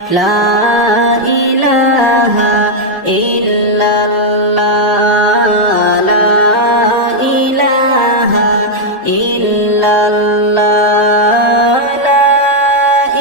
লা ইলাহা ইল্লাল্লাহ লা ইলাহা ইল্লাল্লাহ লা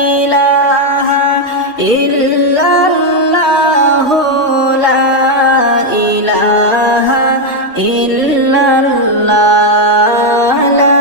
ইলাহা ইল্লাল্লাহ লা ইলাহা ইল্লাল্লাহ লা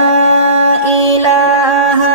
ইলাহা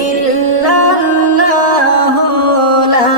ইল্লাল্লাহ লা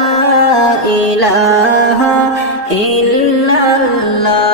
ইলাহা ইল্লাল্লাহ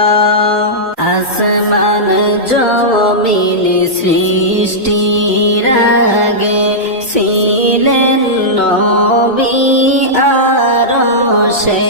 আসমান জমিন সৃষ্টির আগে ছিলেন নবী আরশে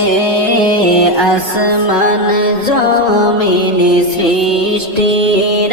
আসমান জমিন সৃষ্টির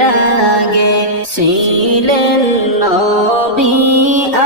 আগে ছিলেন নবী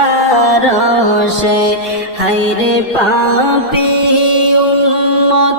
আরশে হায়রে পাপী উম্মত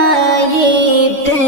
তোরাইতে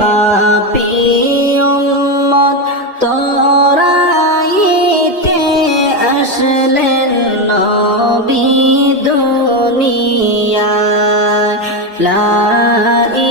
পাপী উম্মত তোরাইতে আসলেন নবী দুনিয়ায় লা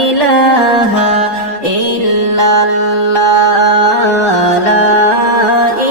ইলাহা ইল্লাল্লাহ লা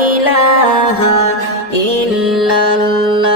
ইলাহা ইল্লাল্লাহ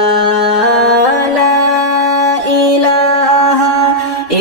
লা ইলাহা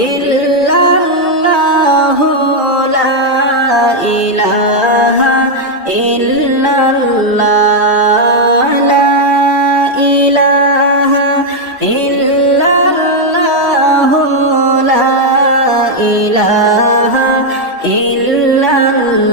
ইল্লাল্লাহ লা ইলাহা ইল্লাল্লাহ লা ইলাহা ইল্লাল্লাহ লা ইলাহা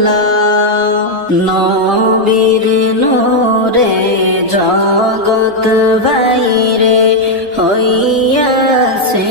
ইল্লাল্লাহ নবীর নূরে জগৎ বাইরে হইয়াছে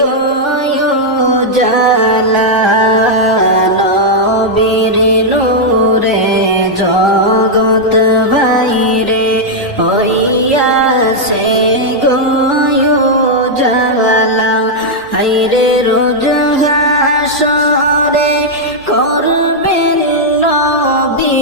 গয় জালা নবীর নূরে জগৎ বাইরে হইয়াছে গয় জালা হায়রে রোজ হাসরে করবেন নবী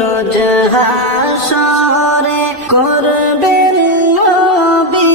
রোজ হাসরে করবেন নবী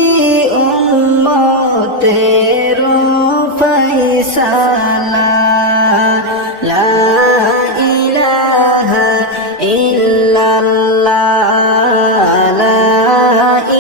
উম্মতের ফায়সালা লা ইলাহা ইল্লাল্লাহ লা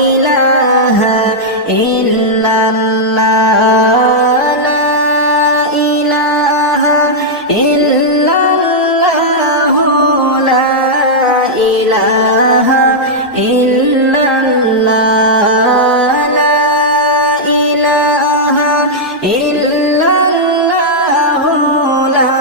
ইলাহা ইল্লাল্লাহ লা ইলাহা ইল্লাল্লাহ লা ইলাহা ইল্লাল্লাহ লা ইলাহা ইল্লাল্লাহ লা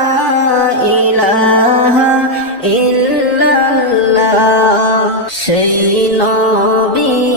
ইলাহা ইল্লাল্লাহ সেই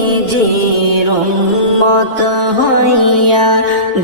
নবীজির উম্মত হইয়া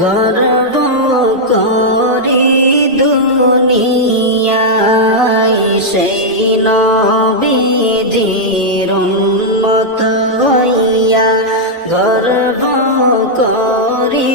গর্ব করি দুনিয়ায় সেই নবীজির উম্মত হইয়া গর্ব করি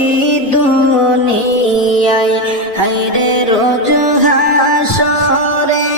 দুনিয়ায় হায়রে রোজ হাসরে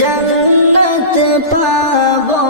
জান্নাত পাবো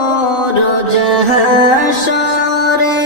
রোজ হাসরে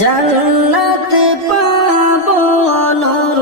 জান্নাত পাবো নূর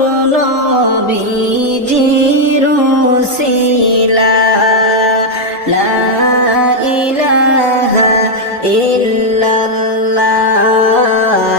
নবীজির উসিলা লা ইলাহা ইল্লাল্লাহ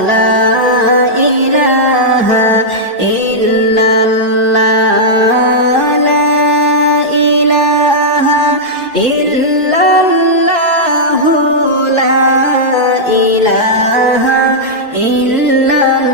লা ইলাহা ইল্লাল্লাহ লা ইলাহা ইল্লাল্লাহ লা ইলাহা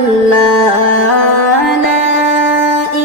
ইল্লাল্লাহ লা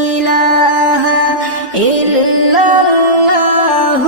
ইলাহা ইল্লাল্লাহ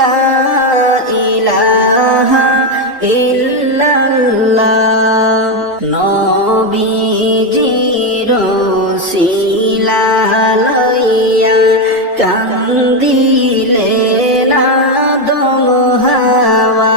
লা ইলাহা ইল্লাল্লাহ নবীজির উসিলা লইয়া কান্দিলেন আদম হাওয়া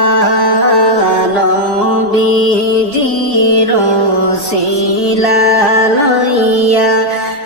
নবীজির উসিলা লইয়া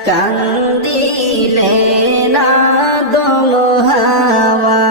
কান্দিলেন আদম হাওয়া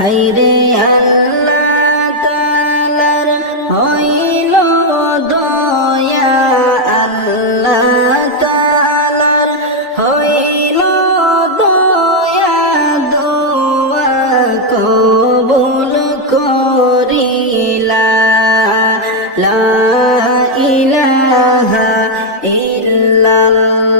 হায়রে আল্লাহ তাআলার হইল দয়া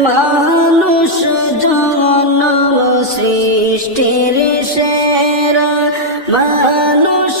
মানুষ জনম সৃষ্টির সেরা মানুষ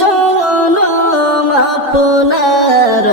জনম আপনার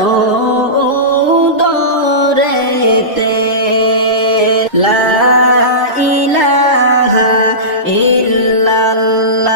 উদরেতে লা ইলাহা ইল্লাল্লাহ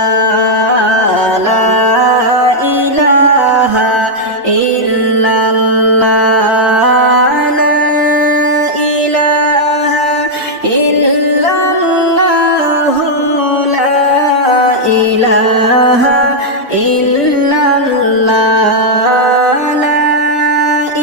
লা ইলাহা ইল্লাল্লাহ লা ইলাহা ইল্লাল্লাহ লা ইলাহা ইল্লাল্লাহ লা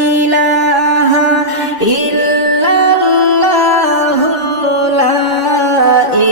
ইলাহা ইল্লাল্লাহ লা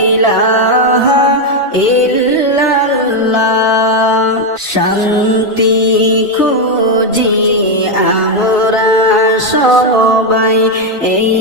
ইলাহা ইল্লাল্লাহ শান্তি খুঁজি আমরা সবাই এই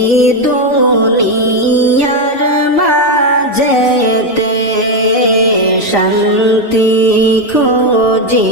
দুনিয়ার মাঝেতে শান্তি খুঁজি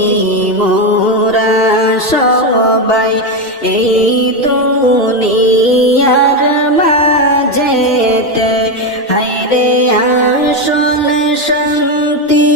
মোরা সবাই এই দুনিয়ার মাঝেতে হায়রে আসল শান্তি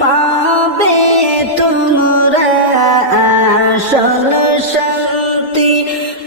পাবে তোমরা আসল শান্তি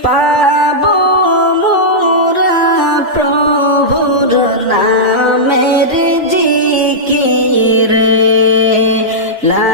পাবো মোরা প্রভুর নামের জিকির লা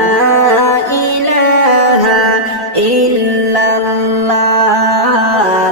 ইলাহা ইল্লাল্লাহ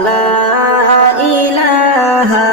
লা ইলাহা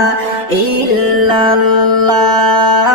ইল্লাল্লাহ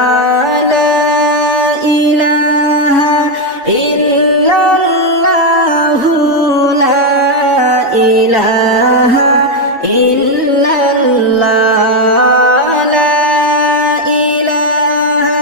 লা ইলাহা ইল্লাল্লাহ লা ইলাহা ইল্লাল্লাহ লা ইলাহা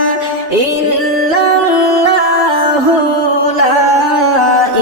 ইল্লাল্লাহ লা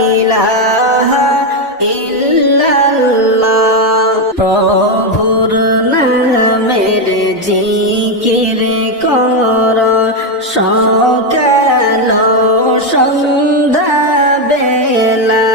ইলাহা ইল্লাল্লাহ প্রভুর নামের জিকির কর সকাল সন্ধ্যা বেলা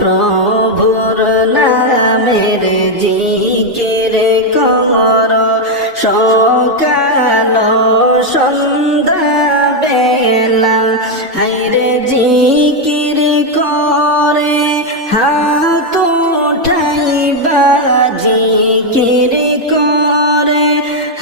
প্রভুর নামের জিকির কর সকাল সন্ধ্যা বেলা হায়রে জিকির করে হাত উঠাইবা জিকির করে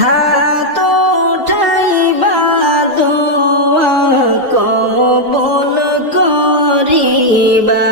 হাত উঠাইবা দোয়া কবুল করিবা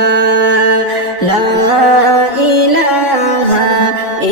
লা ইলাহা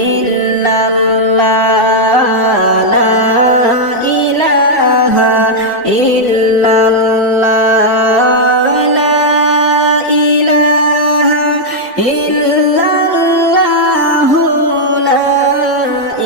ইল্লাল্লাহ লা ইলাহা ইল্লাল্লাহ লা ইলাহা ইল্লাল্লাহ লা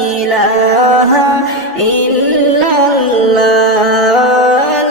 ইলাহা ইল্লাল্লাহ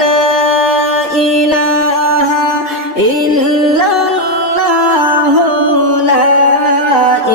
লা ইলাহা ইল্লাল্লাহ লা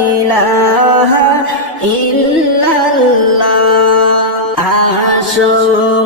ইলাহা ইল্লাল্লাহ আসো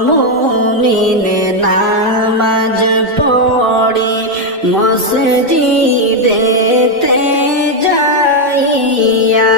মুমিন নামাজ পড়ি মসজিদেতে যাইয়া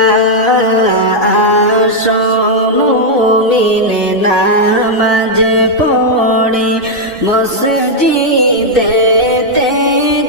আসো মুমিন নামাজ পড়ি মসজিদেতে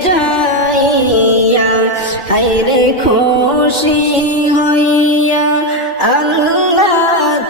যাইয়া হায়রে খুশি হইয়া আল্লাহ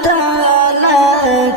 তাআলা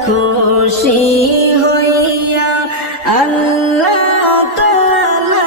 খুশি হইয়া আল্লাহ তাআলা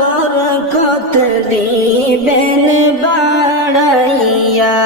বরকত দিবেন বাড়াইয়া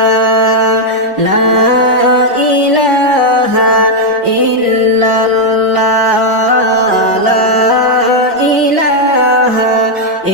লা ইলাহা ইল্লাল্লাহ লা ইলাহা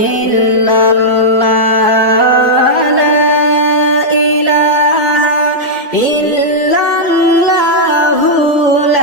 ইল্লাল্লাহ লা ইলাহা ইল্লাল্লাহ লা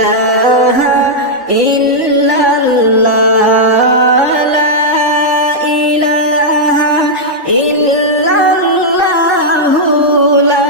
ইলাহা ইল্লাল্লাহ লা ইলাহা ইল্লাল্লাহ লা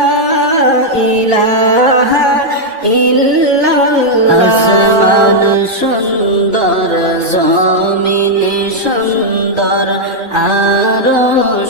ইলাহা ইল্লাল্লাহ আসমান সুন্দর জমিন সুন্দর আরো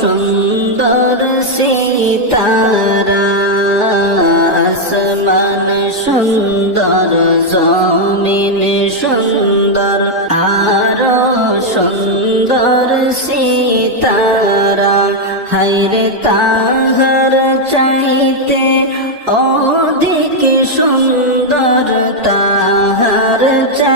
সুন্দর সিতারা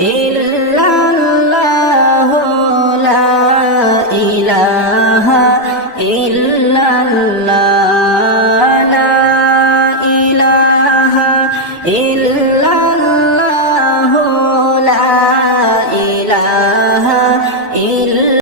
এ